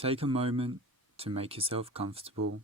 take a moment to make yourself comfortable.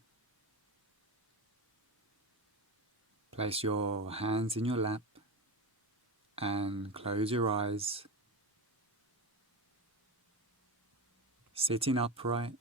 Place your hands in your lap and close your eyes. Sitting upright,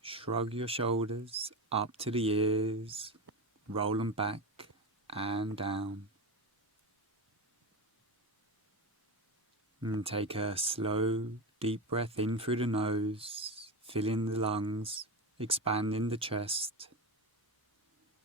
shrug your shoulders up to the ears, roll them back and down. And take a slow, deep breath in through the nose, filling the lungs, expanding the chest.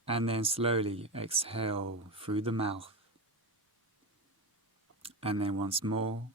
And then slowly exhale through the mouth. And then once more,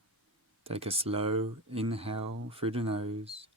take a slow inhale through the nose.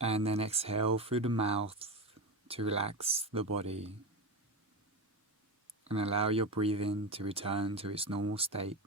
And then exhale through the mouth to relax the body. And allow your breathing to return to its normal state.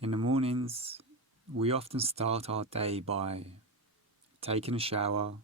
In the mornings, we often start our day by taking a shower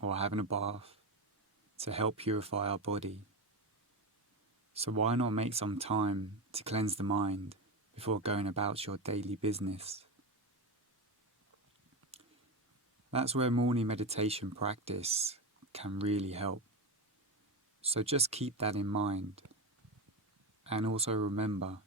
or having a bath to help purify our body. So why not make some time to cleanse the mind before going about your daily business? That's where morning meditation practice can really help. So just keep that in mind. And also remember,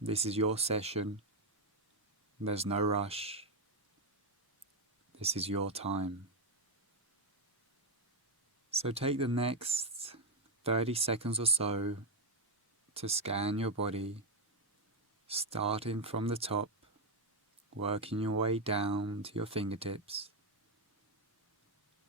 this is your session. There's no rush. This is your time. So take the next 30 seconds or so to scan your body, starting from the top, working your way down to your fingertips,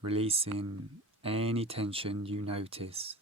releasing any tension you notice,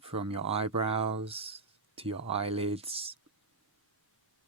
from your eyebrows to your eyelids,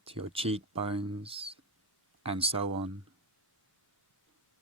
to your cheekbones, and so on.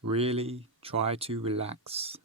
Really try to relax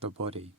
the body.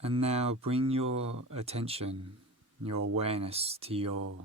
And now bring your attention, your awareness to your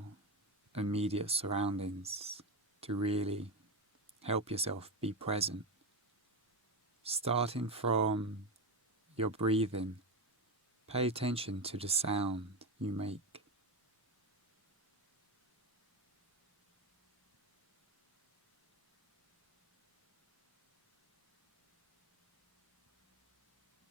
immediate surroundings to really help yourself be present. Starting from your breathing, pay attention to the sound you make.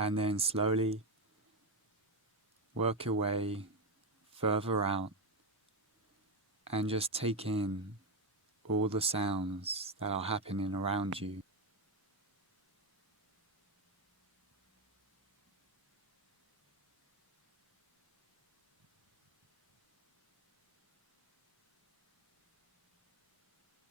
And then slowly work your way further out and just take in all the sounds that are happening around you.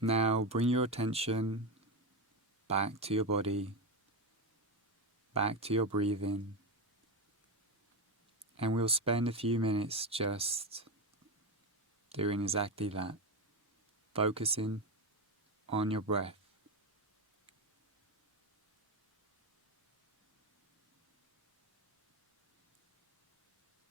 Now bring your attention back to your body, back to your breathing, and we'll spend a few minutes just doing exactly that, focusing on your breath.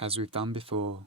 As we've done before,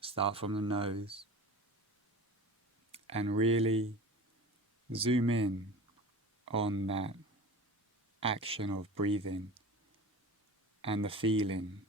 start from the nose and really zoom in on that action of breathing and the feeling.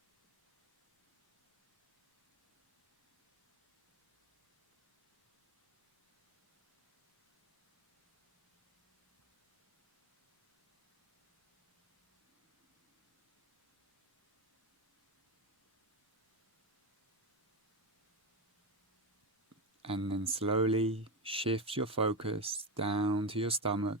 And then slowly shift your focus down to your stomach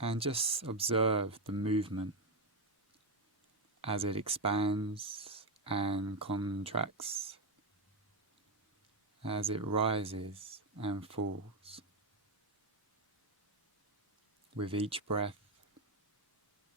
and just observe the movement as it expands and contracts as it rises and falls with each breath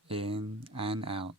in and out.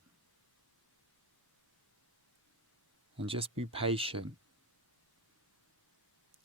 And just be patient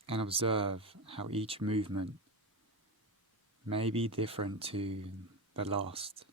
and observe how each movement may be different to the last.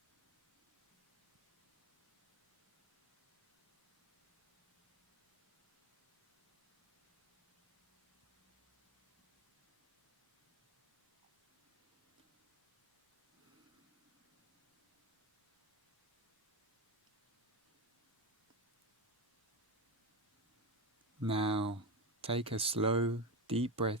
Now take a slow, deep breath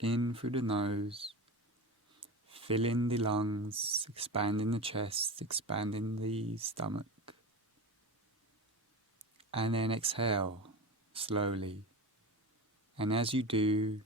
in through the nose, filling the lungs, expanding the chest, expanding the stomach. And then exhale slowly. And as you do,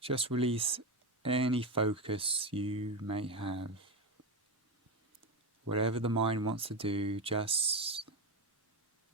just release any focus you may have. Whatever the mind wants to do, just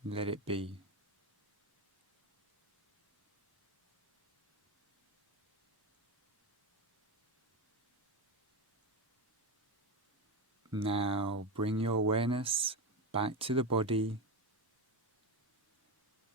let it be. Now bring your awareness back to the body,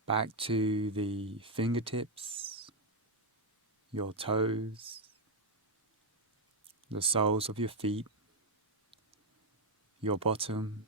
back to the fingertips, your toes, the soles of your feet, your bottom,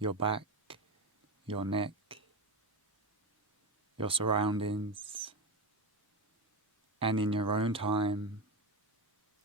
your back, your neck, your surroundings, and in your own time,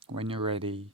when you're ready,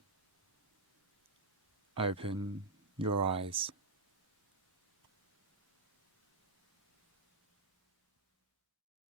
open your eyes.